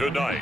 Tonight,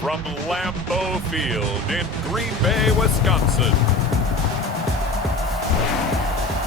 from Lambeau Field in Green Bay, Wisconsin,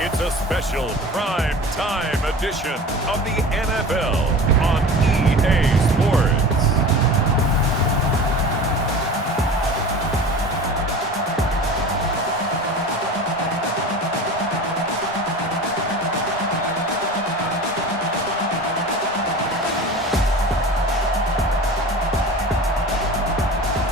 it's a special prime time edition of the NFL on EA Sports.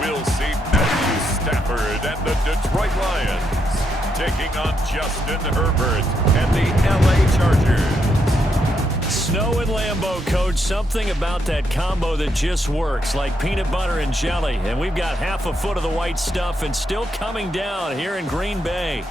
We'll see Matthew Stafford and the Detroit Lions taking on Justin Herbert and the LA Chargers. Snow and Lambeau, Coach. Something about that combo that just works, like peanut butter and jelly. And we've got half a foot of the white stuff and still coming down here in Green Bay.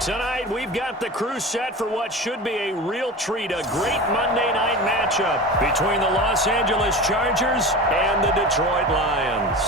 Tonight, we've got the crew set for what should be a real treat, a great Monday night matchup between the Los Angeles Chargers and the Detroit Lions.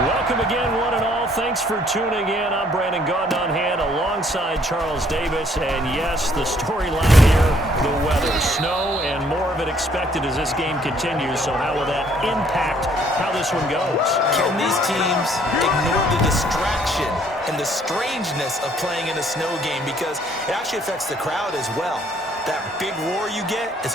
Welcome again, one and all. Thanks for tuning in. I'm Brandon Gaudin on hand alongside Charles Davis. And yes, the storyline here, the weather, snow, and more of it expected as this game continues. So how will that impact how this one goes? Can these teams ignore the distraction and the strangeness of playing in a snow game? Because it actually affects the crowd as well. That big roar you get is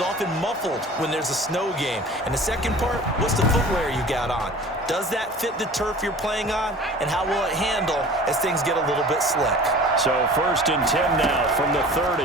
often muffled when there's a snow game. And the second part, what's the footwear you got on? Does that fit the turf you're playing on? And how will it handle as things get a little bit slick? So 1st and 10 now from the 30.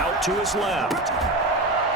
Out to his left.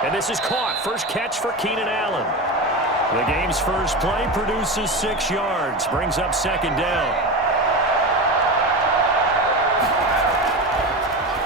And this is caught. First catch for Keenan Allen. The game's first play produces 6 yards. Brings up 2nd down.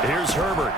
Here's Herbert.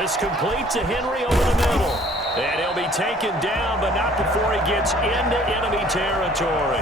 This complete to Henry over the middle. And he'll be taken down, but not before he gets into enemy territory.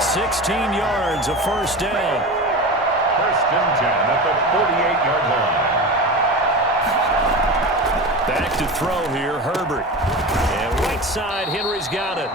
16 yards, a first down. 1st and 10 at the 48-yard line. Back to throw here, Herbert. And right side, Henry's got it.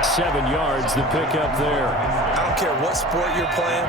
7 yards, the pickup there. I don't care what sport you're playing.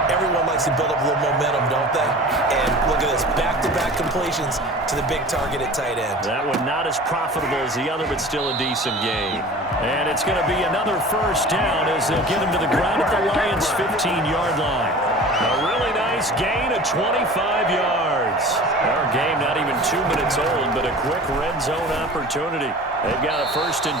Everyone likes to build up a little momentum, don't they? And look at this, back-to-back completions to the big target at tight end. That one not as profitable as the other, but still a decent game. And it's going to be another first down as they'll get him to the ground at the Lions' 15-yard line. A really nice gain of 25 yards. Our game not even 2 minutes old, but a quick red zone opportunity. They've got a 1st and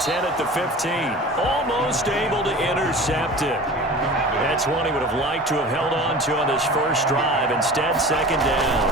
10 at the 15. Almost able to intercept it. That's one he would have liked to have held on to on this first drive. Instead, 2nd down.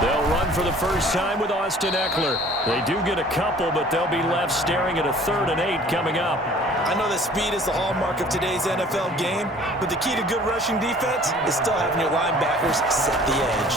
They'll run for the first time with Austin Ekeler. They do get a couple, but they'll be left staring at a 3rd and 8 coming up. I know that speed is the hallmark of today's NFL game, but the key to good rushing defense is still having your linebackers set the edge.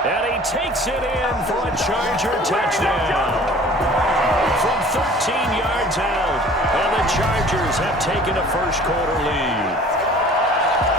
And he takes it in for a Charger touchdown. From 13 yards out, and the Chargers have taken a first-quarter lead.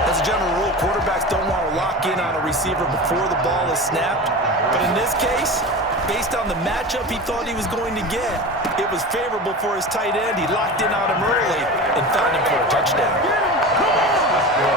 As a general rule, quarterbacks don't want to lock in on a receiver before the ball is snapped. But in this case, based on the matchup he thought he was going to get, it was favorable for his tight end. He locked in on him early and found him for a touchdown.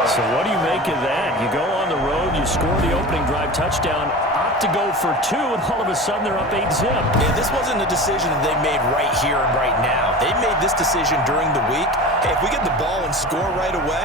So what do you make of that? You go on the road, you score the opening drive touchdown, opt to go for 2, and all of a sudden they're up 8-zip. Yeah, this wasn't a decision that they made right here and right now. They made this decision during the week. Hey, if we get the ball and score right away,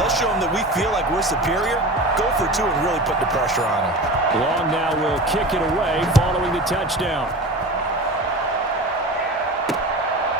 let's show them that we feel like we're superior. Go for 2 and really put the pressure on them. Long now will kick it away following the touchdown.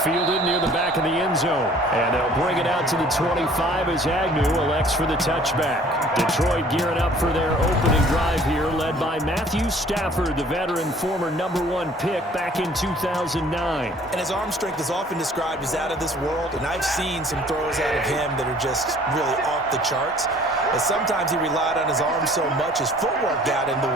Fielded near the back of the end zone. And they'll bring it out to the 25 as Agnew elects for the touchback. Detroit gearing up for their opening drive here, led by Matthew Stafford, the veteran former #1 pick back in 2009. And his arm strength is often described as out of this world, and I've seen some throws out of him that are just really off the charts. And sometimes he relied on his arm so much his footwork got in the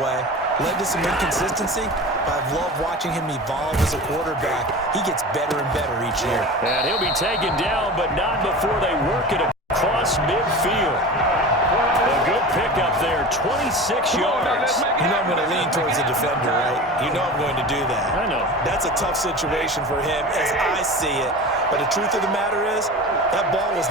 way, led to some inconsistency. I've loved watching him evolve as a quarterback. He gets better and better each year. And he'll be taken down, but not before they work it across midfield. A good pickup there, 26 yards. You know I'm going to lean towards the defender, right? You know I'm going to do that. I know. That's a tough situation for him as I see it. But the truth of the matter is, that ball was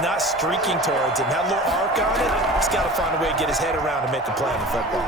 not streaking towards him. Had a little arc on it. He's got to find a way to get his head around and make a play in football.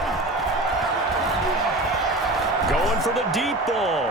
Going for the deep ball.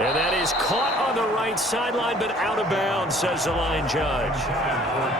And that is caught on the right sideline, but out of bounds, says the line judge.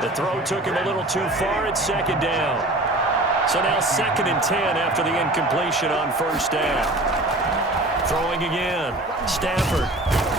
The throw took him a little too far. It's second down. So now 2nd and 10 after the incompletion on first down. Throwing again. Stafford.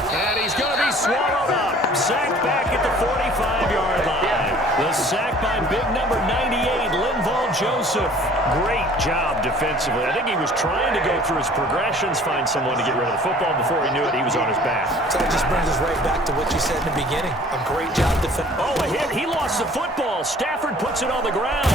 And he's going to be swallowed up. Sacked back at the 45-yard line. The sack by big number 98, Linval Joseph. Great job defensively. I think he was trying to go through his progressions, find someone to get rid of the football. Before he knew it, he was on his back. So that just brings us right back to what you said in the beginning. A great job defending. Oh, a hit. He lost the football. Stafford puts it on the ground.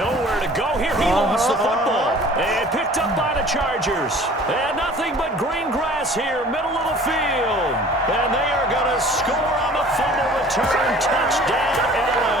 Nowhere to go here. He lost the football. And picked up by the Chargers. And nothing but green grass here, middle of the field. And they are going to score on the fumble return. Touchdown, LA.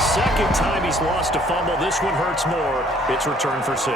Second time he's lost a fumble. This one hurts more. It's returned for 6.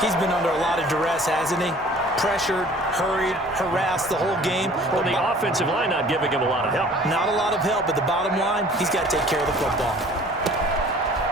He's been under a lot of duress, hasn't he? Pressured, hurried, harassed the whole game. Well, the offensive line not giving him a lot of help. Not a lot of help, but the bottom line, he's got to take care of the football.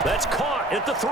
That's caught at the 3.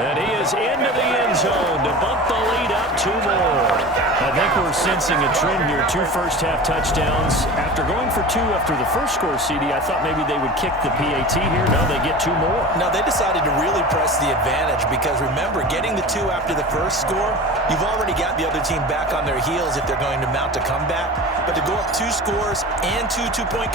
And he is into the end zone to bump the lead up 2 more. I think we're sensing a trend here. 2 first-half touchdowns. After going for 2 after the first score, CD, I thought maybe they would kick the PAT here. No, they get 2 more. Now, they decided to really press the advantage because, remember, getting the 2 after the first score, you've already got the other team back on their heels if they're going to mount a comeback. But to go up 2 scores and 2 two-point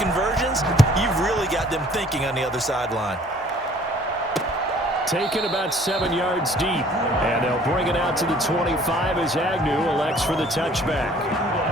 conversions, you've really got them thinking on the other sideline. Taken about 7 yards deep. And they'll bring it out to the 25 as Agnew elects for the touchback.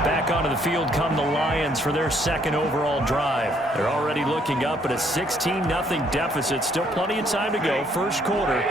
Back onto the field come the Lions for their 2nd overall drive. They're already looking up at a 16-0 deficit. Still plenty of time to go, first quarter.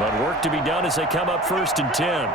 But work to be done as they come up 1st and 10.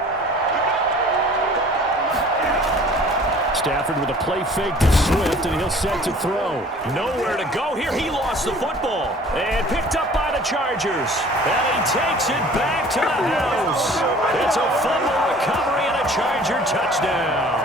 Stafford with a play fake to Swift, and he'll set to throw. Nowhere to go here. He lost the football. And picked up by the Chargers. And he takes it back to the house. It's a fumble recovery and a Charger touchdown.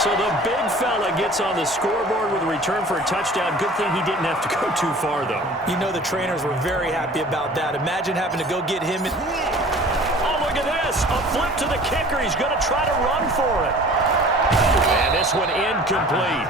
So the big fella gets on the scoreboard with a return for a touchdown. Good thing he didn't have to go too far, though. You know the trainers were very happy about that. Imagine having to go get him. Look at this. A flip to the kicker. He's going to try to run for it. And this one incomplete.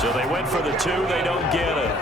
So they went for the 2. They don't get it.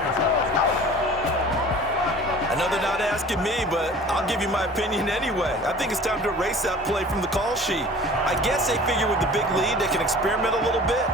I know they're not asking me, but I'll give you my opinion anyway. I think it's time to erase that play from the call sheet. I guess they figure with the big lead they can experiment a little bit.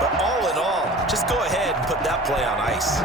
But all in all, just go ahead and put that play on ice.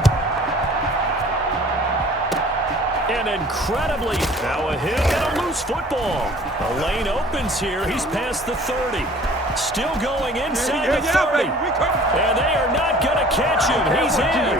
And incredibly, now a hit and a loose football. The lane opens here. He's past the 30. Still going inside the 30. And they are not going to catch him. He's in.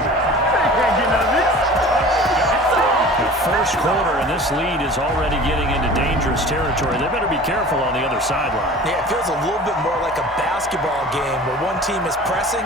The first quarter, and this lead is already getting into dangerous territory. They better be careful on the other sideline. Yeah, it feels a little bit more like a basketball game where one team is pressing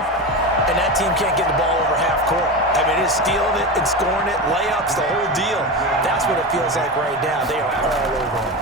and that team can't get the ball over half court. I mean, it's stealing it and scoring it, layups, the whole deal. That's what it feels like right now. They are all over him.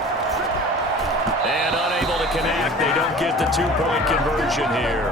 And unable to connect. They don't get the 2-point conversion here.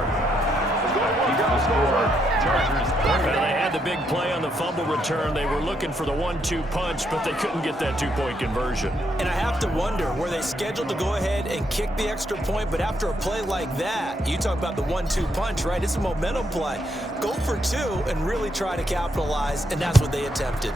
Well, they had the big play on the fumble return. They were looking for the 1-2 punch, but they couldn't get that 2-point conversion. And I have to wonder, were they scheduled to go ahead and kick the extra point, but after a play like that, you talk about the 1-2 punch, right? It's a momentum play. Go for 2 and really try to capitalize, and that's what they attempted.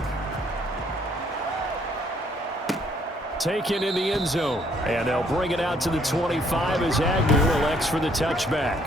Taken in the end zone, and they'll bring it out to the 25 as Agnew elects for the touchback.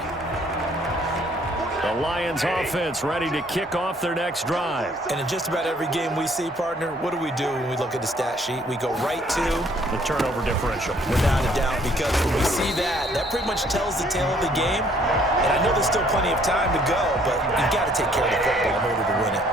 The Lions offense ready to kick off their next drive. And in just about every game we see, partner, what do we do when we look at the stat sheet? We go right to the turnover differential. Without a doubt, because when we see that, that pretty much tells the tale of the game. And I know there's still plenty of time to go, but you've got to take care of the football in order to win it.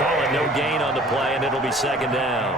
Call it no gain on the play, and it'll be 2nd down.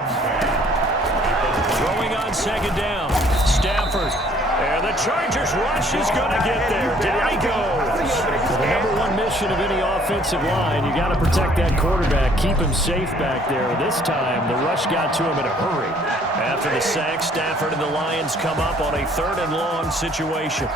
Throwing on 2nd down. Stafford. And the Chargers rush is going to get there. Down he goes. Well, the number 1 mission of any offensive line, you got to protect that quarterback, keep him safe back there. This time, the rush got to him in a hurry. After the sack, Stafford and the Lions come up on a 3rd and long situation.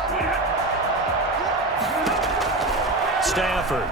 Stafford.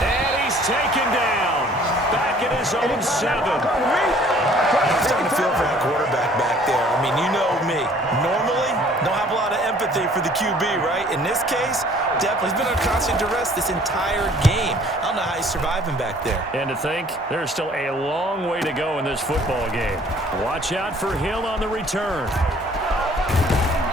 And he's taken down. Back at his own 7. I'm starting to feel for that quarterback back there. I mean, you know me. Normally, don't have a lot of empathy for the QB, right? In this case, definitely he's been under constant duress this entire game. I don't know how he's surviving back there. And to think, there's still a long way to go in this football game. Watch out for Hill on the return.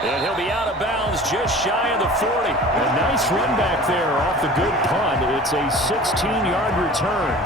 And he'll be out of bounds just shy of the 40. A nice run back there off the good punt. It's a 16-yard return.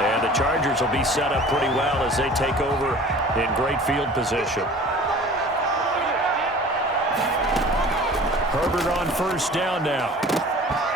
And the Chargers will be set up pretty well as they take over in great field position. Herbert on first down now.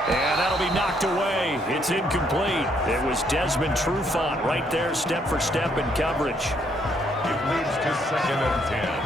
And that'll be knocked away. It's incomplete. It was Desmond Trufant right there, step for step in coverage. It moves to 2nd and 10.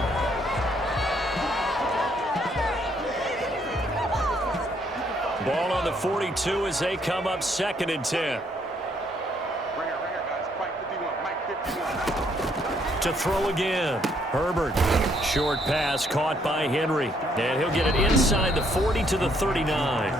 Ball on the 42 as they come up 2nd and 10. To throw again. Herbert. Short pass caught by Henry. And he'll get it inside the 40 to the 39.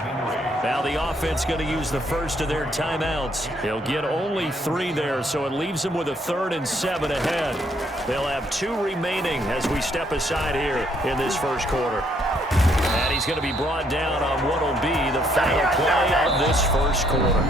Now the offense going to use the first of their timeouts. He'll get only 3 there, so it leaves them with a 3rd and 7 ahead. They'll have 2 remaining as we step aside here in this first quarter. And he's going to be brought down on what will be the final play of this first quarter.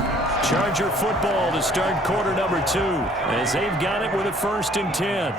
Charger football to start quarter number 2 as they've got it with a 1st and 10.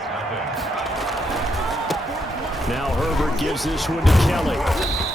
Now Herbert gives this one to Kelly.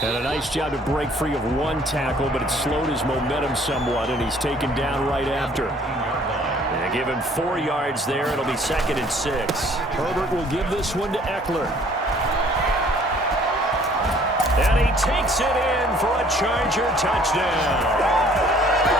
And a nice job to break free of 1 tackle, but it slowed his momentum somewhat, and he's taken down right after. And give him 4 yards there. It'll be 2nd and 6. Herbert will give this one to Eckler. And he takes it in for a Charger touchdown.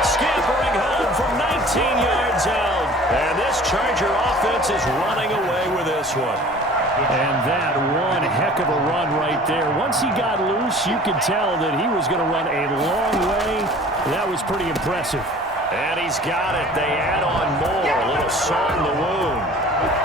Scampering home from 19 yards out. And this Charger offense is running away with this one. And that one heck of a run right there. Once he got loose, you could tell that he was going to run a long way. That was pretty impressive. And he's got it. They add on more. A little salt in the wound.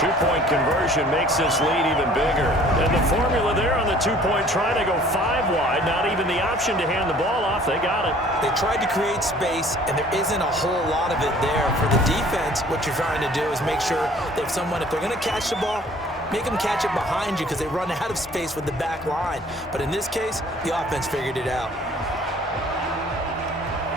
2-point conversion makes this lead even bigger. And the formula there on the 2-point try to go 5 wide. Not even the option to hand the ball off. They got it. They tried to create space, and there isn't a whole lot of it there. For the defense, what you're trying to do is make sure that if they're going to catch the ball, make them catch it behind you because they run out of space with the back line. But in this case, the offense figured it out.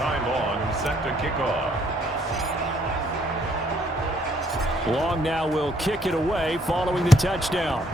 Time on, set to kick off. Long now will kick it away following the touchdown.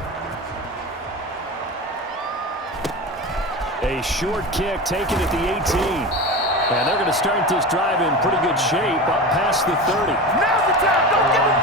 A short kick taken at the 18. And they're going to start this drive in pretty good shape up past the 30. Now's the time. Don't give it up.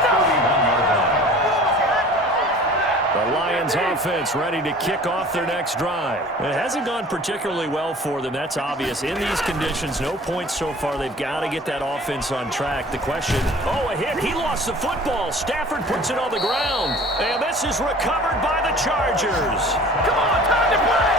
The Lions offense ready to kick off their next drive. It hasn't gone particularly well for them. That's obvious. In these conditions, no points so far. They've got to get that offense on track. The question, a hit. He lost the football. Stafford puts it on the ground. And this is recovered by the Chargers. Come on, time to play.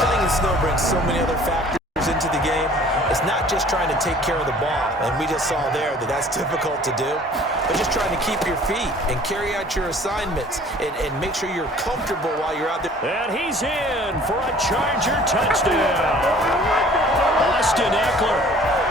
Playing in snow brings so many other factors into the game. It's not just trying to take care of the ball, and we just saw there that that's difficult to do, but just trying to keep your feet and carry out your assignments and make sure you're comfortable while you're out there. And he's in for a Charger touchdown. Austin Eckler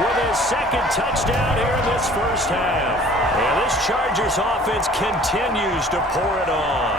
with his 2nd touchdown here in this first half. And this Chargers offense continues to pour it on.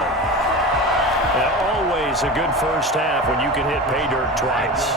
And always a good first half when you can hit pay dirt twice.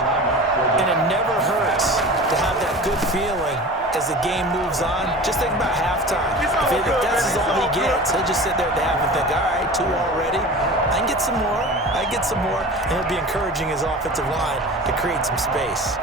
And it never hurts to have that good feeling as the game moves on. Just think about halftime. If that's all he gets, he'll just sit there at the half and think, all right, 2 already. I can get some more. And he'll be encouraging his offensive line to create some space.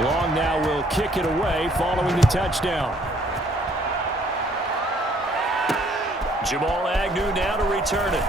Long now will kick it away following the touchdown. Jamal Agnew now to return it.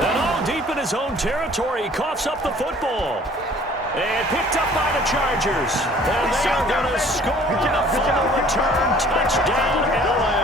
And all deep in his own territory, he coughs up the football. And picked up by the Chargers. And they are going to score on the fumble return. Touchdown, L.A.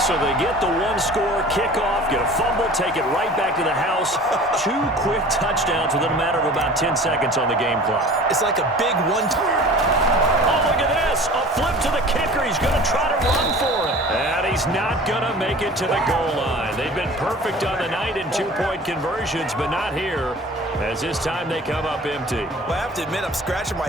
So they get the 1-score kickoff, get a fumble, take it right back to the house. 2 quick touchdowns within a matter of about 10 seconds on the game clock. It's like a big one. Oh, look at this. this. A flip to the kicker. He's going to try to run for it. And he's not going to make it to the goal line. They've been perfect on the night in two-point conversions, but not here, as this time they come up empty. Well, I have to admit, I'm scratching my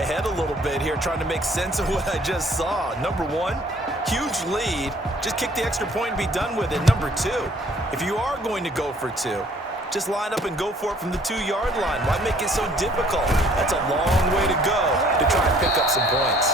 head a little bit here trying to make sense of what I just saw. Number one, huge lead. Just kick the extra point and be done with it. Number two, if you are going to go for two, just line up and go for it from the 2-yard line. Why make it so difficult? That's a long way to go to try and pick up some points.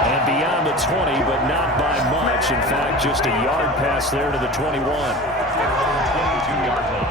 And beyond the 20, but not by much. In fact, just a yard pass there to the 21.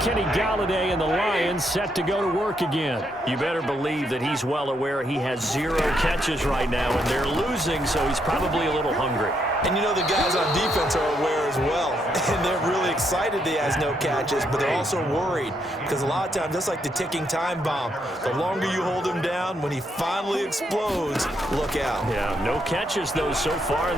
Kenny Golladay and the Lions set to go to work again. You better believe that he's well aware he has 0 catches right now, and they're losing, so he's probably a little hungry. And you know the guys on defense are aware as well. And they're really excited he has no catches, but they're also worried. Because a lot of times, that's like the ticking time bomb. The longer you hold him down, when he finally explodes, look out. Yeah, no catches, though, so far in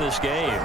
this game.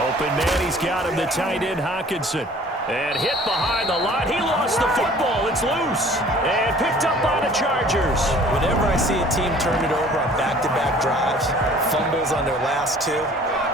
Open man, he's got him, the tight end, Hockenson. And hit behind the line. He lost the football. It's loose. And picked up by the Chargers. Whenever I see a team turn it over on back-to-back drives, fumbles on their last two,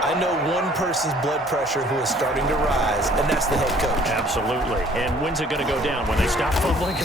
I know one person's blood pressure who is starting to rise, and that's the head coach. Absolutely. And when's it going to go down? When they stop fumbling?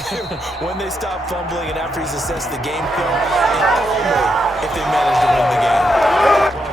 When they stop fumbling and after he's assessed the game film, and only if they manage to win the game.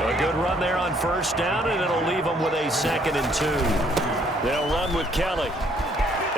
A good run there on first down, and it'll leave them with a 2nd and 2. They'll run with Kelly.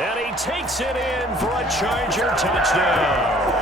And he takes it in for a Charger touchdown.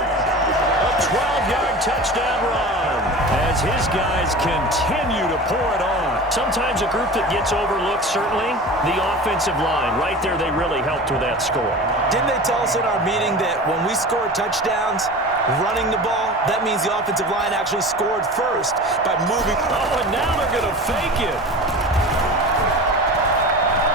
A 12-yard touchdown run as his guys continue to pour it on. Sometimes a group that gets overlooked, certainly, the offensive line. Right there, they really helped with that score. Didn't they tell us in our meeting that when we score touchdowns, running the ball, that means the offensive line actually scored first by moving. Oh, and now they're going to fake it.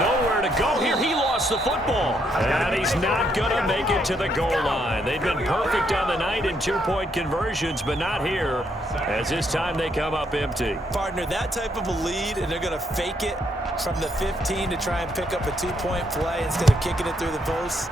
Nowhere to go here. He lost the football. And he's not going to make it to the goal line. They've been perfect on the night in two-point conversions, but not here, as this time they come up empty. Partner, that type of a lead, and they're going to fake it from the 15 to try and pick up a 2-point play instead of kicking it through the post.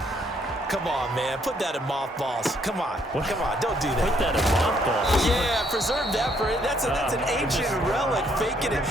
Come on, man. Put that in mothballs. Come on. What? Come on. Don't do that. Put that in mothballs. Yeah, preserve that for it. That's an ancient relic. Faking it.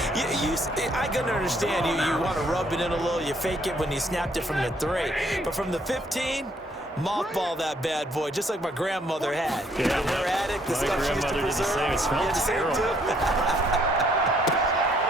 I can understand you want to rub it in a little. You fake it when you snapped it from the 3. But from the 15, mothball that bad boy, just like my grandmother had. Yeah, her attic, the my stuff she used to grandmother did the preserve. same. It smelled terrible.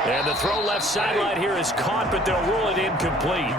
And the throw left sideline here is caught, but they'll rule it incomplete.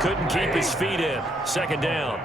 Couldn't keep his feet in. 2nd down.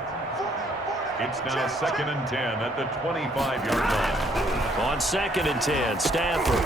It's now 2nd and 10 at the 25-yard line. On 2nd and 10, Stafford.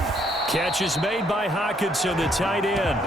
Catch is made by Hockenson, the tight end.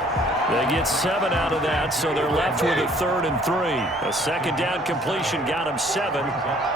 They get 7 out of that, so they're left with a 3rd and 3. A 2nd down completion got him 7.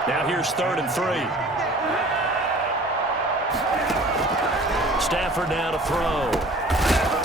Now here's 3rd and 3. Stafford now to throw.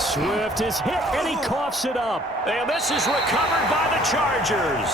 Swift is hit, and he coughs it up. And this is recovered by the Chargers.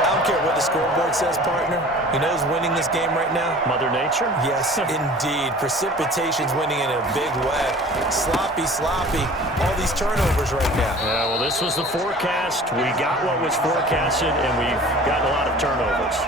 I don't care what the scoreboard says, partner. You know who's winning this game right now? Mother Nature? Yes, indeed. Precipitation's winning in a big way. Sloppy. All these turnovers right now. Yeah, well, this was the forecast. We got what was forecasted, and we've gotten a lot of turnovers.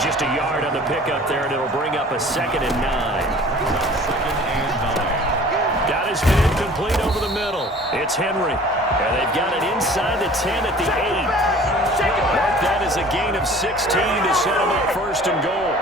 Just a yard on the pickup there, and it'll bring up a 2nd and 9. Got his man complete over the middle. It's Henry. And they've got it inside the 10 at the 8. Mark that as a gain of 16 to set him up 1st and goal.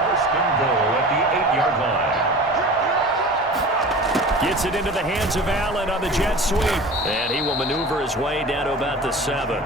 1st and goal at the 8-yard line. Gets it into the hands of Allen on the jet sweep. And he will maneuver his way down to about the 7.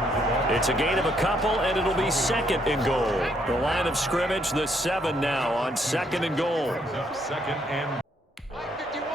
It's a gain of a couple, and it'll be 2nd and goal. The line of scrimmage, the 7 now on 2nd and goal. 2nd and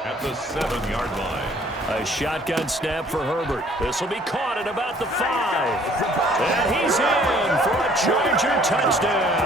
at the 7-yard line. A shotgun snap for Herbert. This will be caught at about the 5. And he's in for a Charger touchdown.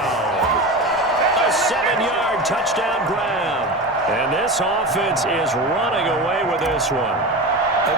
A 7-yard touchdown grab. And this offense is running away with this one.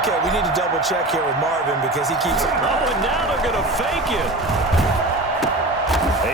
Okay, we need to double check here with Marvin because he keeps... Oh, and now they're going to fake it.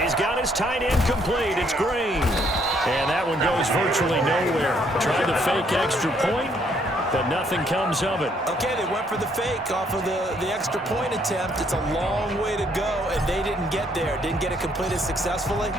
He's got his tight end complete. It's Green. And that one goes virtually nowhere. Tried to fake extra point, but nothing comes of it. Okay, they went for the fake off of the extra point attempt. It's a long way to go, and they didn't get there. Didn't get it completed successfully.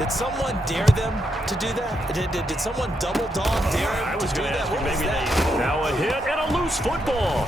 Did someone dare them to do that? Did someone double dog dare him to do that? What was that? Now a hit and a loose football.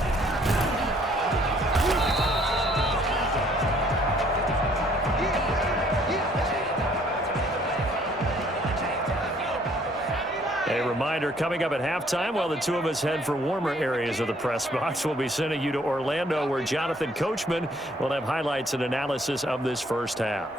A reminder, coming up at halftime, while the two of us head for warmer areas of the press box, we'll be sending you to Orlando, where Jonathan Coachman will have highlights and analysis of this first half.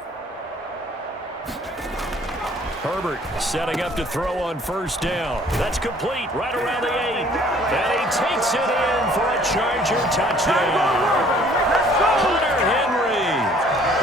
Herbert setting up to throw on first down. That's complete right around the 8. And he takes it in for a Charger touchdown. Hunter Henry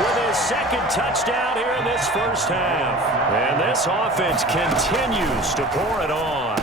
with his second touchdown here in this first half. And this offense continues to pour it on.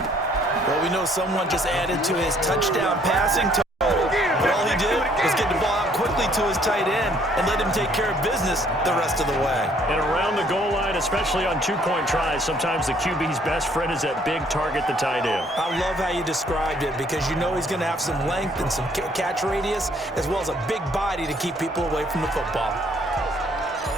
Well, we know someone just added to his touchdown passing total. But all he did was get the ball out quickly to his tight end and let him take care of business the rest of the way. And around the goal line, especially on two-point tries, sometimes the QB's best friend is that big target, the tight end. I love how you described it, because you know he's going to have some length and some catch radius, as well as a big body to keep people away from the football.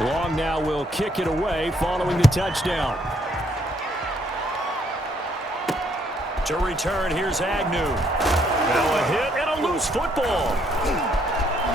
Long now will kick it away following the touchdown. To return, here's Agnew. Now a hit and a loose football.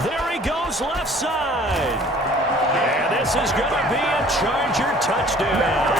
There he goes left side. And this is going to be a Charger touchdown.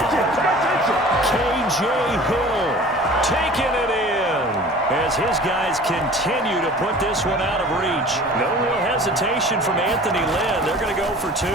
K.J. Hill taking it in as his guys continue to put this one out of reach. No real hesitation from Anthony Lynn. They're going to go for 2.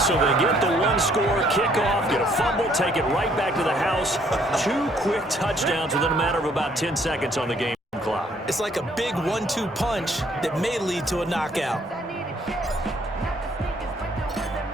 So they get the one-score kickoff, get a fumble, take it right back to the house. 2 quick touchdowns within a matter of about 10 seconds on the game clock. It's like a big 1-2 punch that may lead to a knockout.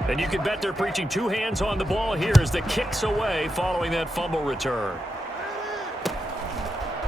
And you can bet they're preaching 2 hands on the ball here as the kick's away following that fumble return.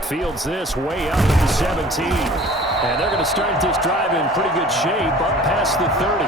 Fields this way up at the 17. And they're going to start this drive in pretty good shape up past the 30.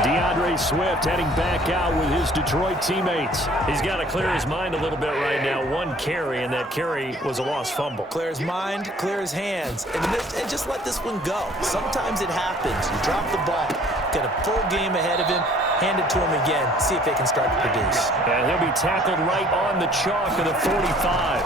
DeAndre Swift heading back out with his Detroit teammates. He's got to clear his mind a little bit right now. 1 carry, and that carry was a lost fumble. Clear his mind, clear his hands, and just let this one go. Sometimes it happens. You drop the ball, get a full game ahead of him, hand it to him again, see if they can start to produce. And he'll be tackled right on the chalk of the 45.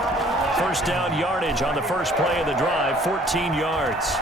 First down yardage on the first play of the drive, 14 yards.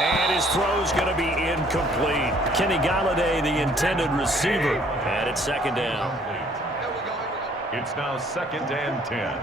And his throw's going to be incomplete. Kenny Golladay, the intended receiver. And it's second down. It's now 2nd and 10.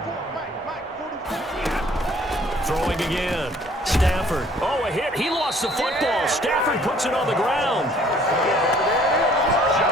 Throwing again. Stafford. Oh, a hit. He lost the football. Stafford puts it on the ground.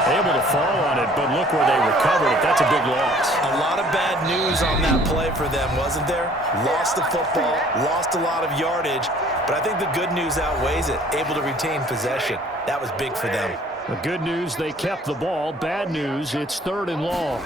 Able to fall on it, but look where they recovered it. That's a big loss. A lot of bad news on that play for them, wasn't there? Lost the football, lost a lot of yardage, but I think the good news outweighs it. Able to retain possession. That was big for them. The good news, they kept the ball. Bad news, it's 3rd and long.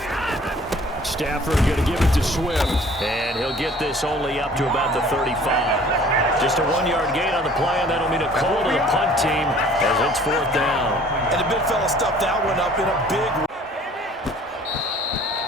Stafford going to give it to Swift. And he'll get this only up to about the 35. Just a 1-yard gain on the play, and that'll mean a call to the punt team as it's 4th down. And the big fella stuffed that one up in a big...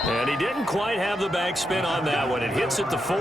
And he didn't quite have the backspin on that one. It hits at the 4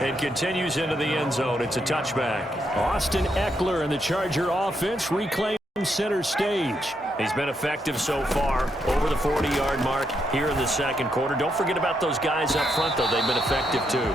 and continues into the end zone. It's a touchback. Austin Eckler and the Charger offense reclaim center stage. He's been effective so far, over the 40-yard mark here in the second quarter. Don't forget about those guys up front, though. They've been effective, too.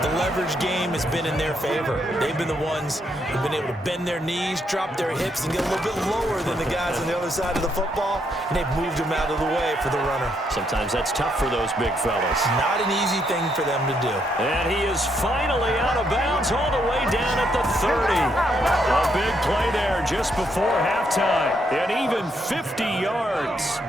The leverage game has been in their favor. They've been the ones who've been able to bend their knees, drop their hips, and get a little bit lower than the guys on the other side of the football, and they've moved them out of the way for the runner. Sometimes that's tough for those big fellas. Not an easy thing for them to do. And he is finally out of bounds all the way down at the 30. A big play there just before halftime. And even 50 yards.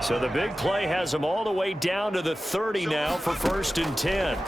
So the big play has him all the way down to the 30 now for 1st and 10.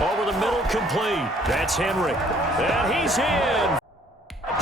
Over the middle, complete. That's Henry. And he's in.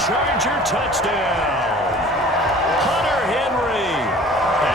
Charger touchdown. Hunter Henry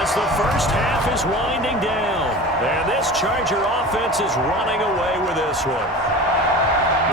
as the first half is winding down. And this Charger offense is running away with this one.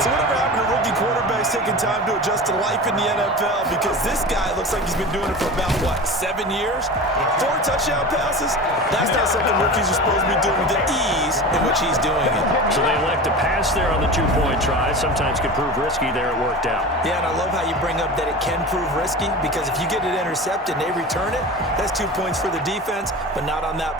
So whatever happened to rookie quarterbacks taking time to adjust to life in the NFL? Because this guy looks like he's been doing it for about, 7 years? 4 touchdown passes? That's not something rookies are supposed to be doing with the ease in which he's doing it. So they elect to pass there on the 2-point try. Sometimes could prove risky. There it worked out. Yeah, and I love how you bring up that it can prove risky, because if you get it intercepted and they return it, that's 2 points for the defense, but not on that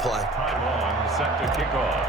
play. Taiwan set to kick off.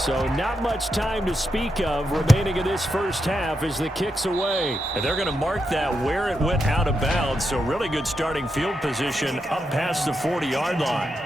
So not much time to speak of remaining in this first half as the kick's away. And they're going to mark that where it went out of bounds. So really good starting field position up past the 40-yard line.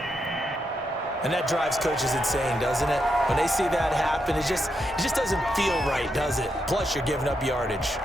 And that drives coaches insane, doesn't it? When they see that happen, it just doesn't feel right, does it? Plus, you're giving up yardage.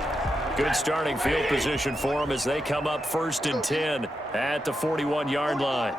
Good starting field position for them as they come up 1st and 10 at the 41-yard line.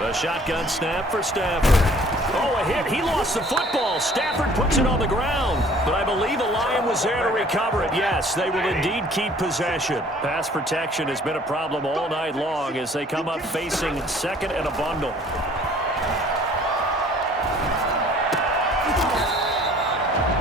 A shotgun snap for Stafford. Oh, a hit. He lost the football. Stafford puts it on the ground. But I believe a Lion was there to recover it. Yes, they will indeed keep possession. Pass protection has been a problem all night long as they come up facing 2nd and a bundle.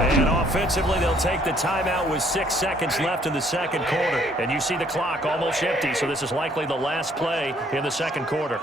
And offensively, they'll take the timeout with 6 seconds left in the second quarter. And you see the clock almost empty, so this is likely the last play in the second quarter.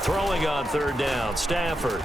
Throwing on 3rd down, Stafford.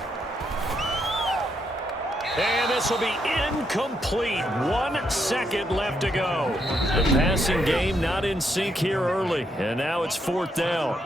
And this will be incomplete. 1 second left to go. The passing game not in sync here early. And now it's 4th down.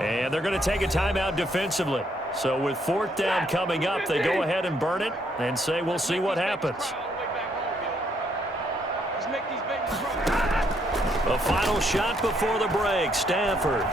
And they're going to take a timeout defensively. So with 4th down coming up, they go ahead and burn it and say we'll see what happens. A final shot before the break. Stafford.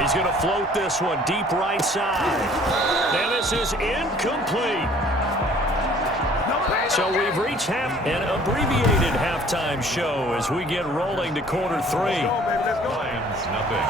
He's going to float this one deep right side. And this is incomplete. So we've reached an abbreviated halftime show as we get rolling to quarter 3. Lions, nothing.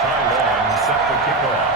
Taiwan set to kick off.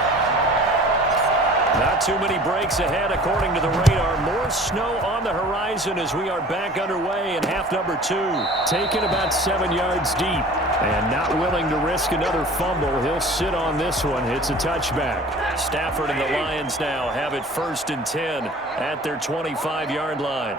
Not too many breaks ahead according to the radar. More snow on the horizon as we are back underway in half number 2. Taken about 7 yards deep. And not willing to risk another fumble. He'll sit on this one. It's a touchback. Stafford and the Lions now have it 1st and 10 at their 25-yard line.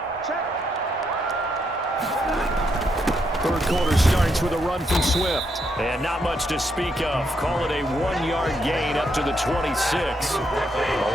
Third quarter starts with a run from Swift. And not much to speak of. Call it a 1-yard gain up to the 26. The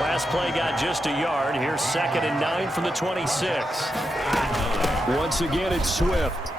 last play got just a yard. Here's 2nd and 9 from the 26. Once again, it's Swift.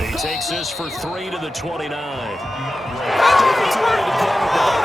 He takes this for 3 to the 29. That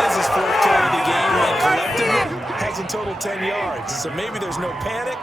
is his 4th carry of the game, and collectively has in total 10 yards. So maybe there's no panic,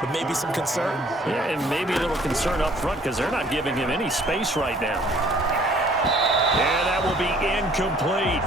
but maybe some concern. Yeah, and maybe a little concern up front because they're not giving him any space right now. And that will be incomplete.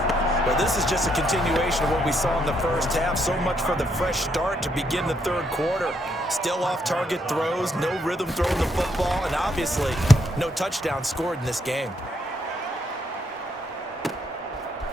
Well, this is just a continuation of what we saw in the first half. So much for the fresh start to begin the third quarter. Still off-target throws, no rhythm throwing the football, and obviously no touchdown scored in this game.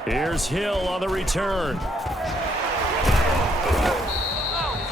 Here's Hill on the return.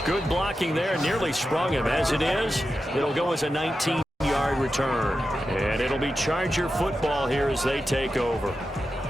Good blocking there. Nearly sprung him. As it is, it'll go as a 19-yard return. And it'll be Charger football here as they take over.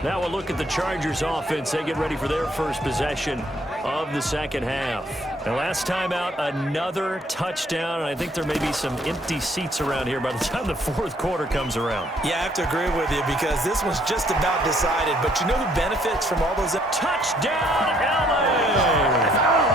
Now a look at the Chargers offense. They get ready for their first possession of the second half. And last time out, another touchdown. And I think there may be some empty seats around here by the time the fourth quarter comes around. Yeah, I have to agree with you because this one's just about decided. But you know who benefits from all those? Touchdown, LA!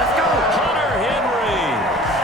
Let's go! Hunter Henry,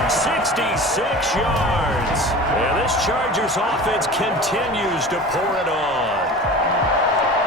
66 yards. And this Chargers offense continues to pour it on.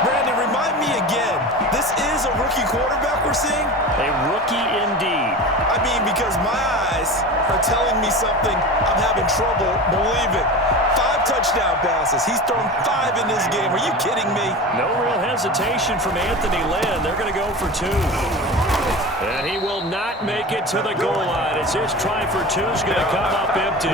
Brandon, remind me again, this is a rookie quarterback we're seeing? A rookie indeed. I mean, because my eyes are telling me something I'm having trouble believing. 5 touchdown passes. He's thrown 5 in this game. Are you kidding me? No real hesitation from Anthony Lynn. They're going to go for 2. And he will not make it to the goal line. It's his try for 2 is going to come up empty.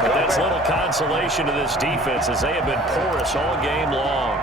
But that's little consolation to this defense as they have been porous all game long.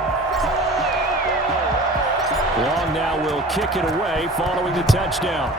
Long now will kick it away following the touchdown.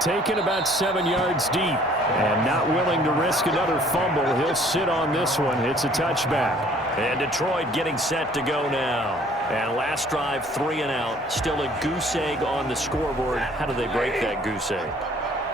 Taken about 7 yards deep. And not willing to risk another fumble. He'll sit on this one. It's a touchback. And Detroit getting set to go now. And last drive, 3 and out. Still a goose egg on the scoreboard. How do they break that goose egg?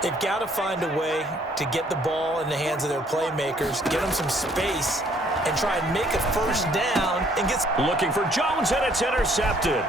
They've got to find a way to get the ball in the hands of their playmakers, get them some space, and try and make a first down and get... Looking for Jones, and it's intercepted.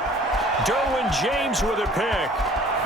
Derwin James with a pick.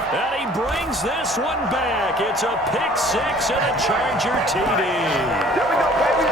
And he brings this one back. It's a pick six and a Charger TD. Here we go, baby.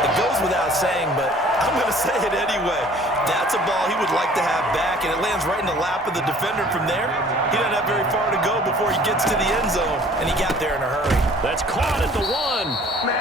It goes without saying, but I'm going to say it anyway. That's a ball he would like to have back, and it lands right in the lap of the defender from there. He doesn't have very far to go before he gets to the end zone, and he got there in a hurry. That's caught at the 1.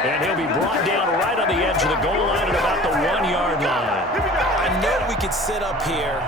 And he'll be brought down right on the edge of the goal line at about the 1-yard line. I know we could sit up here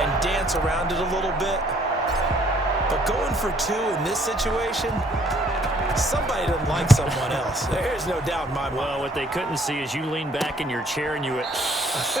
and dance around it a little bit, but going for 2 in this situation, somebody doesn't like someone else. There's no doubt in my mind. Well, what they couldn't see is you lean back in your chair and you went,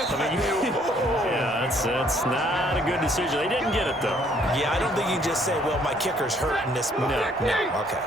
yeah, that's not a good decision. They didn't get it, though. Yeah, I don't think you can just say, well, my kicker's hurt in this spot. No, okay.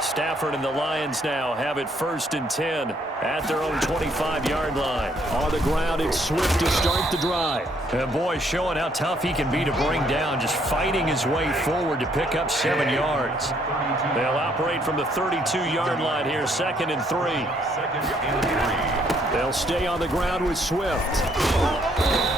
Stafford and the Lions now have it 1st and 10 at their own 25-yard line. On the ground, it's Swift to start the drive. And boy, showing how tough he can be to bring down, just fighting his way forward to pick up 7 yards. They'll operate from the 32-yard line here, 2nd and 3. They'll stay on the ground with Swift.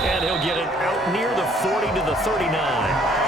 And he'll get it out near the 40 to the 39.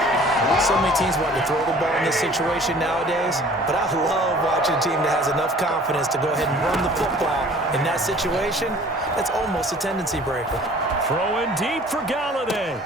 So many teams want to throw the ball in this situation nowadays, but I love watching a team that has enough confidence to go ahead and run the football. In that situation, that's almost a tendency breaker. Throwing deep for Galladay.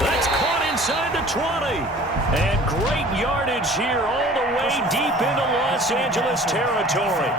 That's caught inside the 20. And great yardage here all the way deep into Los Angeles territory.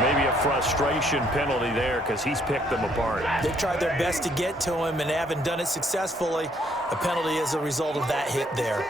Maybe a frustration penalty there because he's picked them apart. They've tried their best to get to him and haven't done it successfully. A penalty is a result of that hit there.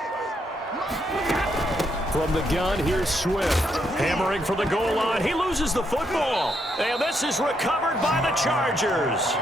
From the gun, here's Swift. Hammering for the goal line. He loses the football. And this is recovered by the Chargers.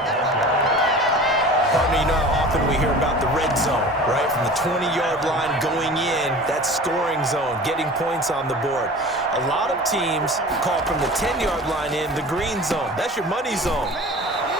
Partner, you know how often we hear about the red zone, right? From the 20-yard line going in, that's scoring zone, getting points on the board. A lot of teams call from the 10-yard line in the green zone. That's your money zone.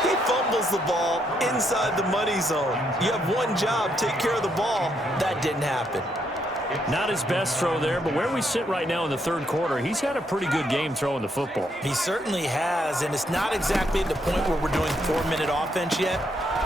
He fumbles the ball inside the money zone. You have one job, take care of the ball. That didn't happen. Not his best throw there, but where we sit right now in the 3rd quarter, he's had a pretty good game throwing the football. He certainly has, and it's not exactly at the point where we're doing 4-minute offense yet,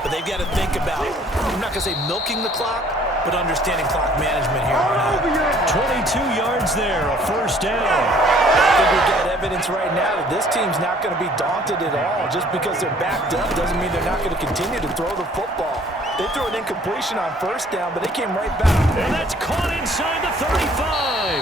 but they've got to think about, I'm not going to say milking the clock, but understanding clock management here on out. 22 yards there, a 1st down. I think we've got evidence right now that this team's not going to be daunted at all. Just because they're backed up doesn't mean they're not going to continue to throw the football. They threw an incompletion on 1st down, but they came right back. And that's caught inside the 35.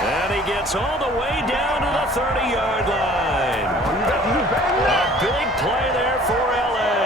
And he gets all the way down to the 30-yard line. A big play there for L.A.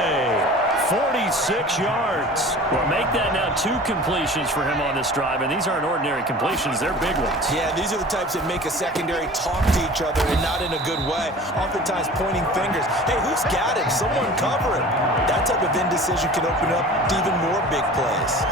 46 yards. Well, make that now 2 completions for him on this drive, and these aren't ordinary completions. They're big ones. Yeah, these are the types that make a secondary talk to each other and not in a good way. Oftentimes pointing fingers. Hey, who's got him? Someone cover him. That type of indecision can open up to even more big plays.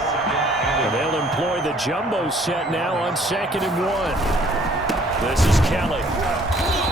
And they'll employ the jumbo set now on 2nd and 1. This is Kelly.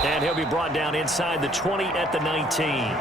And he'll be brought down inside the 20 at the 19.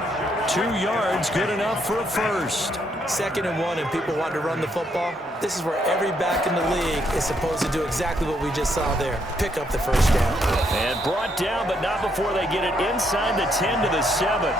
2 yards, good enough for a 1st. 2nd and 1, and people want to run the football. This is where every back in the league is supposed to do exactly what we just saw there. Pick up the 1st down. And brought down, but not before they get it inside the 10 to the 7.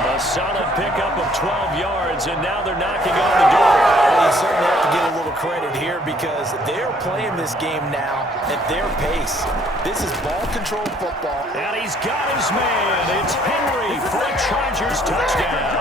A solid pickup of 12 yards, and now they're knocking on the door. Well, you certainly have to give a little credit here because they're playing this game now at their pace. This is ball control football. And he's got his man. It's Henry for a Chargers touchdown.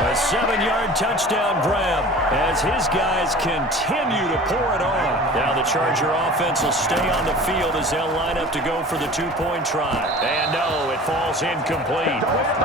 A 7-yard touchdown grab as his guys continue to pour it on. Now the Charger offense will stay on the field as they'll line up to go for the 2-point try. And no, it falls incomplete.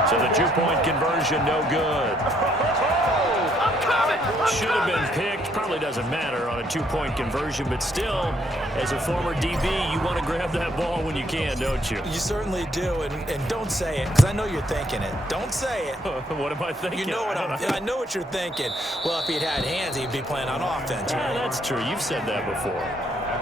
So the 2-point conversion no good. Should have been picked. Probably doesn't matter on a 2-point conversion, but still, as a former DB, you want to grab that ball when you can, don't you? You certainly do, and don't say it, because I know you're thinking it. Don't say it. What am I thinking? You know what I know what you're thinking. Well, if he'd had hands, he'd be playing on offense. Yeah, that's true. You've said that before.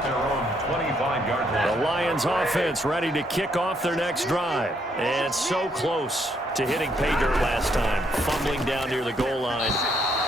their own 25-yard line. The Lions offense ready to kick off their next drive. And so close to hitting pay dirt last time, fumbling down near the goal line.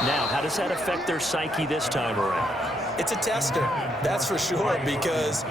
Now, how does that affect their psyche this time around? It's a tester, that's for sure, because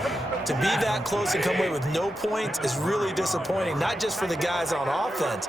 to be that close and come away with no points is really disappointing, not just for the guys on offense,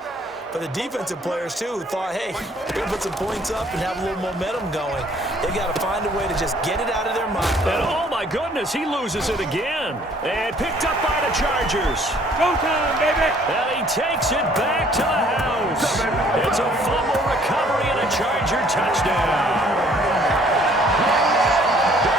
but the defensive players, too, who thought, hey, we're going to put some points up and have a little momentum going. They got to find a way to just get it out of their mind. And oh, my goodness, he loses it again. And picked up by the Chargers. Go time, baby. And he takes it back to the house. It's a fumble recovery and a Charger touchdown.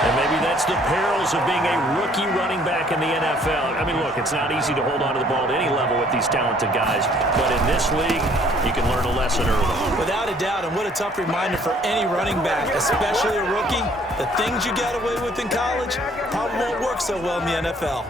And maybe that's the perils of being a rookie running back in the NFL. I mean, look, it's not easy to hold on to the ball at any level with these talented guys. But in this league, you can learn a lesson early. Without a doubt, and what a tough reminder for any running back, especially a rookie. The things you got away with in college probably won't work so well in the NFL.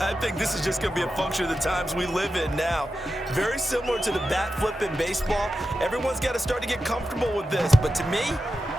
I think this is just going to be a function of the times we live in now. Very similar to the bat flip in baseball. Everyone's got to start to get comfortable with this. But to me,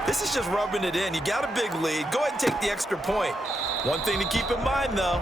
this is just rubbing it in. You got a big lead. Go ahead and take the extra point. One thing to keep in mind, though,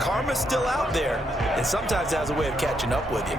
karma's still out there, and sometimes has a way of catching up with you.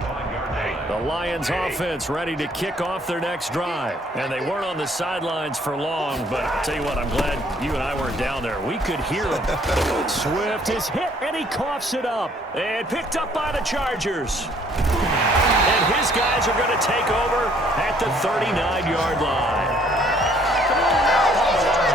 The Lions offense ready to kick off their next drive. And they weren't on the sidelines for long, but I'll tell you what, I'm glad you and I weren't down there. We could hear him. Swift is hit, and he coughs it up. And picked up by the Chargers. And his guys are going to take over at the 39-yard line.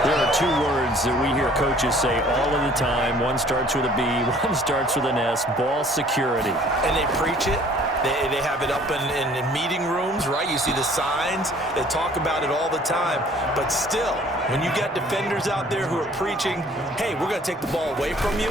There are two words that we hear coaches say all of the time. One starts with a B, one starts with an S, ball security. And they preach it. They have it up in meeting rooms, right? You see the signs. They talk about it all the time. But still, when you got defenders out there who are preaching, hey, we're going to take the ball away from you,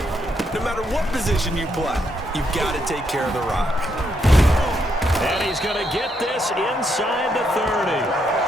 no matter what position you play, you've got to take care of the rock. And he's going to get this inside the 30.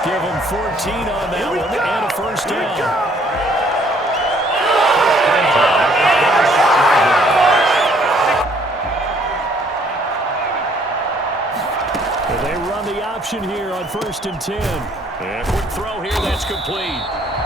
Give him 14 on that one and a first down. They run the option here on 1st and 10. And a quick throw here, that's complete.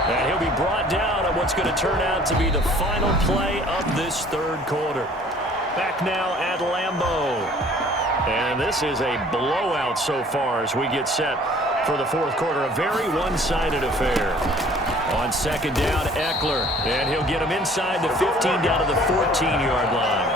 And he'll be brought down on what's going to turn out to be the final play of this third quarter. Back now at Lambeau. And this is a blowout so far as we get set for the fourth quarter. A very one-sided affair. On 2nd down, Eckler. And he'll get him inside the 15 down to the 14-yard line.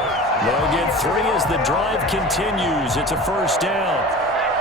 They'll get 3 as the drive continues. It's a first down.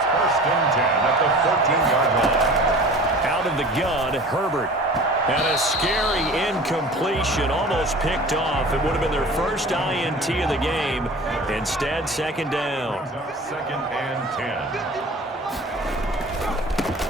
1st and 10 at the 14-yard line. Out of the gun, Herbert. And a scary incompletion, almost picked off. It would have been their first INT of the game. Instead, 2nd down. 2nd and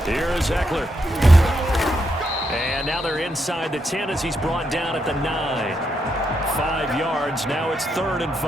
10. Here is Eckler. And now they're inside the 10 as he's brought down at the 9. 5 yards. Now it's 3rd and 5.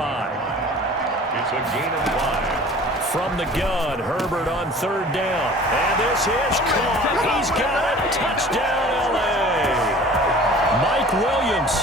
It's a gain of 5. From the gun, Herbert on 3rd down. And this is caught. He's got it. Touchdown, L.A. Mike Williams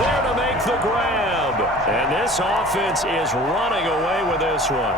there to make the grab. And this offense is running away with this one.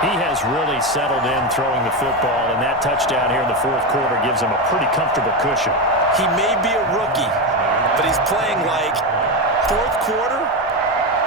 He has really settled in throwing the football, and that touchdown here in the fourth quarter gives him a pretty comfortable cushion. He may be a rookie, but he's playing like fourth quarter,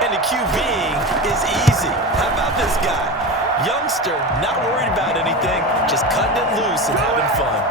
and the QBing is easy. How about this guy? Youngster, not worried about anything, just cutting it loose and having fun.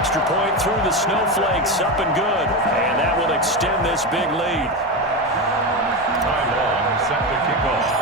Extra point through the snowflakes, up and good. And that will extend this big lead. Time long set to kick off.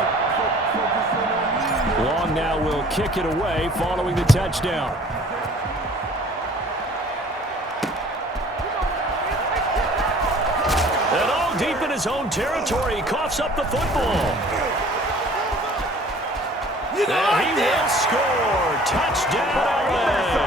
Long now will kick it away following the touchdown. And all deep in his own territory, he coughs up the football. And he will score. Touchdown, LA.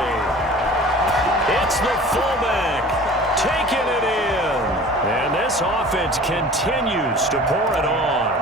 It's the fullback taking it in. And this offense continues to pour it on.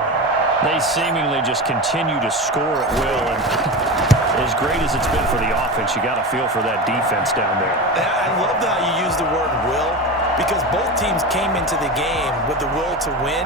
They seemingly just continue to score at will. And as great as it's been for the offense, you got to feel for that defense down there. I love how you use the word will, because both teams came into the game with the will to win.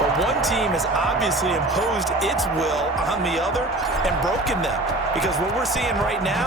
But one team has obviously imposed its will on the other and broken them. Because what we're seeing right now,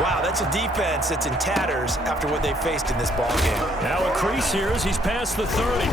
Wow, that's a defense that's in tatters after what they faced in this ball game. Now a crease here as he's past the 30.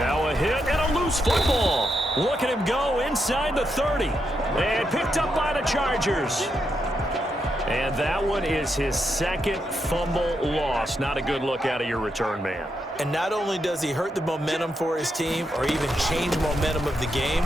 Now a hit and a loose football. Look at him go inside the 30. And picked up by the Chargers. And that one is his second fumble loss. Not a good look out of your return man. And not only does he hurt the momentum for his team or even change momentum of the game,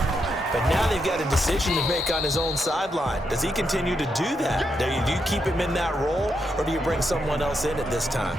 but now they've got a decision to make on his own sideline. Does he continue to do that? Do you keep him in that role, or do you bring someone else in at this time?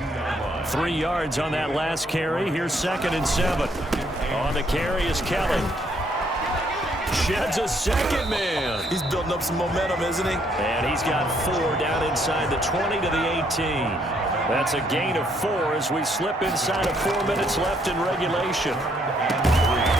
3 yards on that last carry. Here's 2nd and 7. On the carry is Kelly. Sheds a second man. He's building up some momentum, isn't he? And he's got 4 down inside the 20 to the 18. That's a gain of 4 as we slip inside of 4 minutes left in regulation.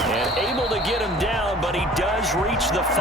And able to get him down, but he does reach the 5.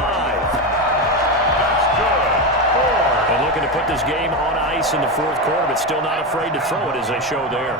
And looking to put this game on ice in the 4th quarter, but still not afraid to throw it as they show there.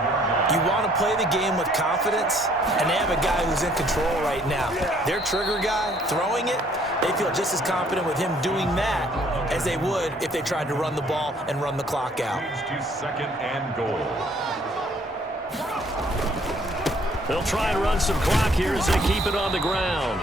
You want to play the game with confidence, and they have a guy who's in control right now. Their trigger guy, throwing it, they feel just as confident with him doing that as they would if they tried to run the ball and run the clock out. To 2nd and goal. They'll try and run some clock here as they keep it on the ground.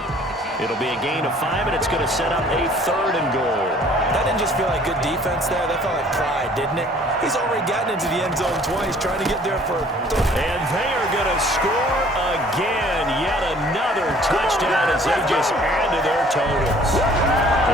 It'll be a gain of 5, and it's going to set up a 3rd and goal. That didn't just feel like good defense there. That felt like pride, didn't it? He's already gotten into the end zone twice, trying to get there for a 3rd. And they are going to score again. Yet another touchdown as they just add to their totals.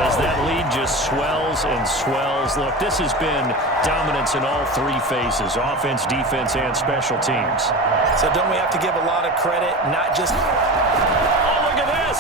As that lead just swells and swells. Look, this has been dominance in all 3 phases, offense, defense, and special teams. So don't we have to give a lot of credit, not just...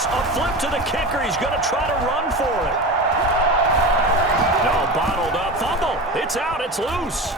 A flip to the kicker. He's going to try to run for it. No, bottled up. Fumble. It's out. It's loose.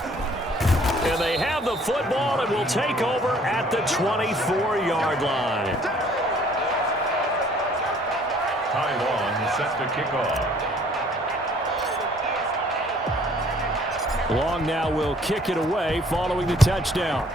And they have the football and will take over at the 24-yard line. Ty Long set to kick off. Long now will kick it away following the touchdown.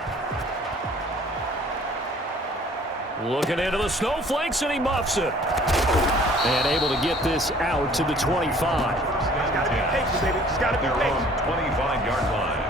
Looking into the snowflakes, and he muffs it. And able to get this out to the 25. Just got to be patient, baby. Just got to be patient. 25-yard line.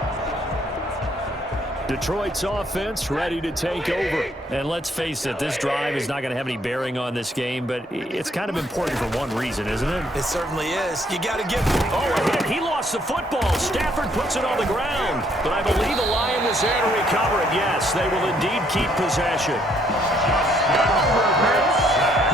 Detroit's offense ready to take over. And let's face it, this drive is not going to have any bearing on this game, but it's kind of important for one reason, isn't it? It certainly is. You got to give... Oh, a hit. He lost the football. Stafford puts it on the ground. But I believe the Lion was there to recover it. Yes, they will indeed keep possession.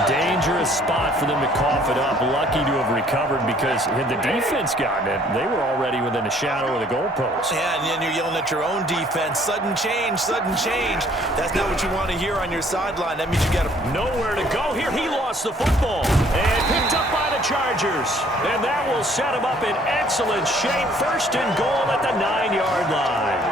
Dangerous spot for them to cough it up. Lucky to have recovered because had the defense gotten it, they were already within a shadow of the goalpost. Yeah, and then you're yelling at your own defense. Sudden change, sudden change. That's not what you want to hear on your sideline. That means you got to... Nowhere to go. Here he lost the football. And picked up by the Chargers. And that will set him up in excellent shape. 1st and goal at the 9-yard line.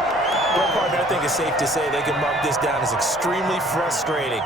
Well, partner, I think it's safe to say they can mark this down as extremely frustrating.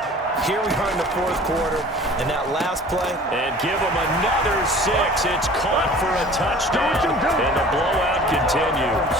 Here we are in the 4th quarter, and that last play. And give him another 6. It's caught for a touchdown, and the blowout continues.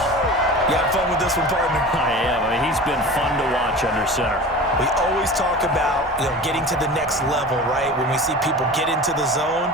You have fun with this one, partner? I am. I mean, he's been fun to watch under center. We always talk about, getting to the next level, right? When we see people get into the zone.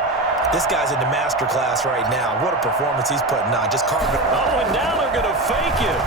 This guy's in the master class right now. What a performance he's putting on. Just carving. Oh, and now they're going to fake it.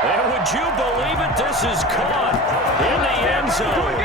And would you believe it? This is caught in the end zone.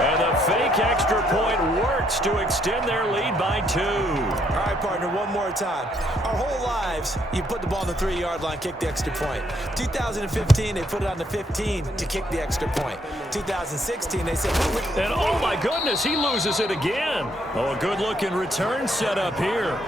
And the fake extra point works to extend their lead by 2. All right, partner, one more time. Our whole lives, you put the ball on the 3-yard line, kick the extra point. 2015, they put it on the 15 to kick the extra point. 2016, they said... And oh my goodness, he loses it again. Oh, a good-looking return set up here.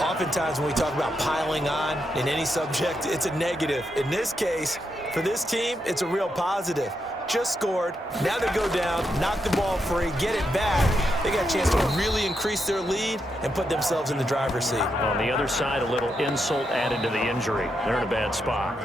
Oftentimes when we talk about piling on in any subject, it's a negative. In this case, for this team, it's a real positive. Just scored. Now they go down, knock the ball free, get it back. They got a chance to really increase their lead and put themselves in the driver's seat. On the other side, a little insult added to the injury. They're in a bad spot.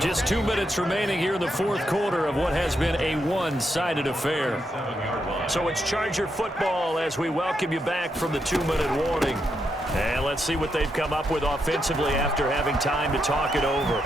Just 2 minutes remaining here in the 4th quarter of what has been a one-sided affair. So it's Charger football as we welcome you back from the 2-minute warning. And let's see what they've come up with offensively after having time to talk it over.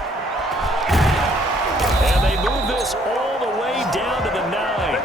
And they move this all the way down to the 9.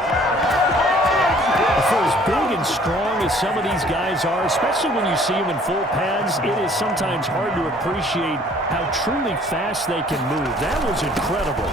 For as big and strong as some of these guys are, especially when you see them in full pads, it is sometimes hard to appreciate how truly fast they can move. That was incredible.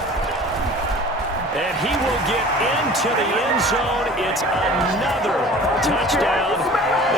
And he will get into the end zone. It's another touchdown.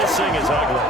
This thing is ugly.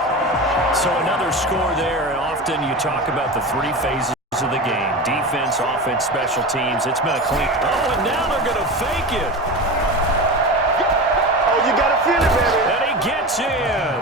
So another score there. Often you talk about the three phases of the game. Defense, offense, special teams. It's been a clean. Oh, and now they're going to fake it. Oh, you got to feel it, baby. And he gets in.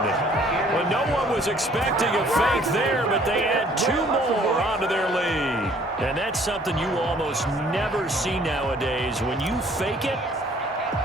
Well, no one was expecting a fake there, but they add two more onto their lead. And that's something you almost never see nowadays. When you fake it,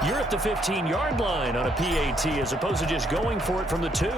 you're at the 15-yard line on a PAT as opposed to just going for it from the 2.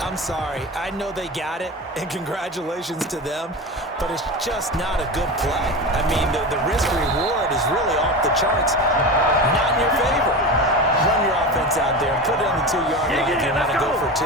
I'm sorry. I know they got it, and congratulations to them, but it's just not a good play. I mean, the risk-reward is really off the charts. Not in your favor. Run your offense out there and put it on the 2-yard line if you want to go for 2.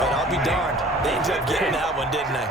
But I'll be darned. They ended up getting that one, didn't they?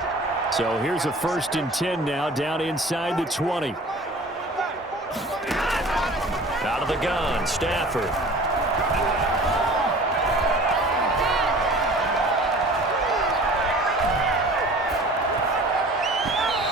So here's a 1st and 10 now, down inside the 20. Out of the gun, Stafford.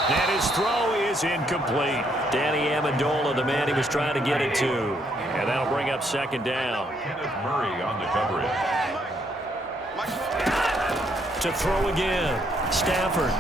And his throw is incomplete. Danny Amendola, the man he was trying to get it to. And that'll bring up 2nd down. Kenneth Murray on the coverage. To throw again, Stafford.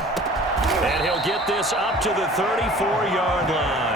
And he'll get this up to the 34-yard line.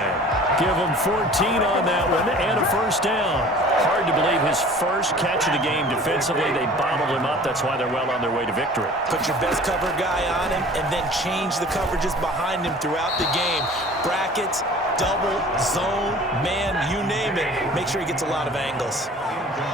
Give him 14 on that one and a 1st down. Hard to believe his first catch of the game defensively. They bottled him up. That's why they're well on their way to victory. Put your best cover guy on him and then change the coverages behind him throughout the game. Brackets, double, zone, man, you name it. Make sure he gets a lot of angles.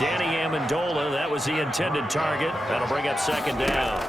Danny Amendola, that was the intended target. That'll bring up 2nd down.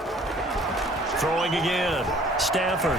Throwing again, Stafford.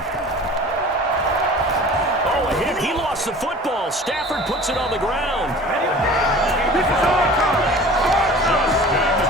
Oh, a hit. He lost the football. Stafford puts it on the ground.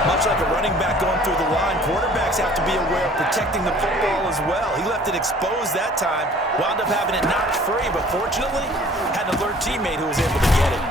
Much like a running back going through the line, quarterbacks have to be aware of protecting the football as well. He left it exposed that time, wound up having it knocked free, but fortunately, had an alert teammate who was able to get it.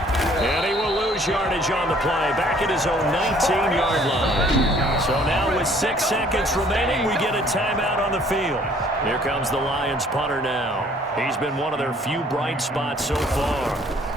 And he will lose yardage on the play, back at his own 19-yard line. So now with 6 seconds remaining, we get a timeout on the field. Here comes the Lions punter now. He's been one of their few bright spots so far.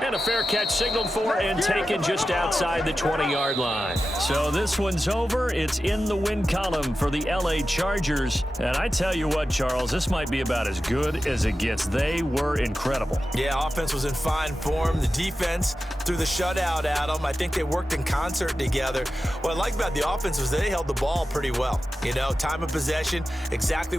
And a fair catch signaled for and taken just outside the 20-yard line. So this one's over. It's in the win column for the LA Chargers. And I tell you what, Charles, this might be about as good as it gets. They were incredible. Yeah, offense was in fine form. The defense threw the shutout at them. I think they worked in concert together. What I like about the offense was they held the ball pretty well. You know, time of possession, exactly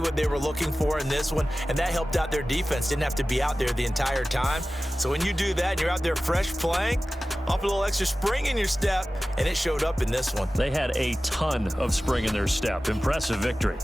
what they were looking for in this one. And that helped out their defense. Didn't have to be out there the entire time. So when you do that and you're out there fresh playing, off a little extra spring in your step, and it showed up in this one. They had a ton of spring in their step. Impressive victory.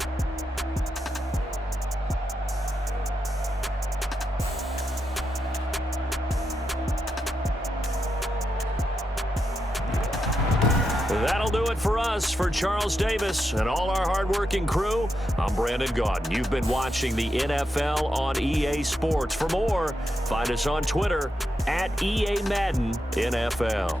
That'll do it for us. For Charles Davis and all our hardworking crew, I'm Brandon Gaudin. You've been watching the NFL on EA Sports. For more, find us on Twitter at EA Madden NFL.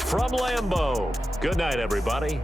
From Lambeau, good night, everybody.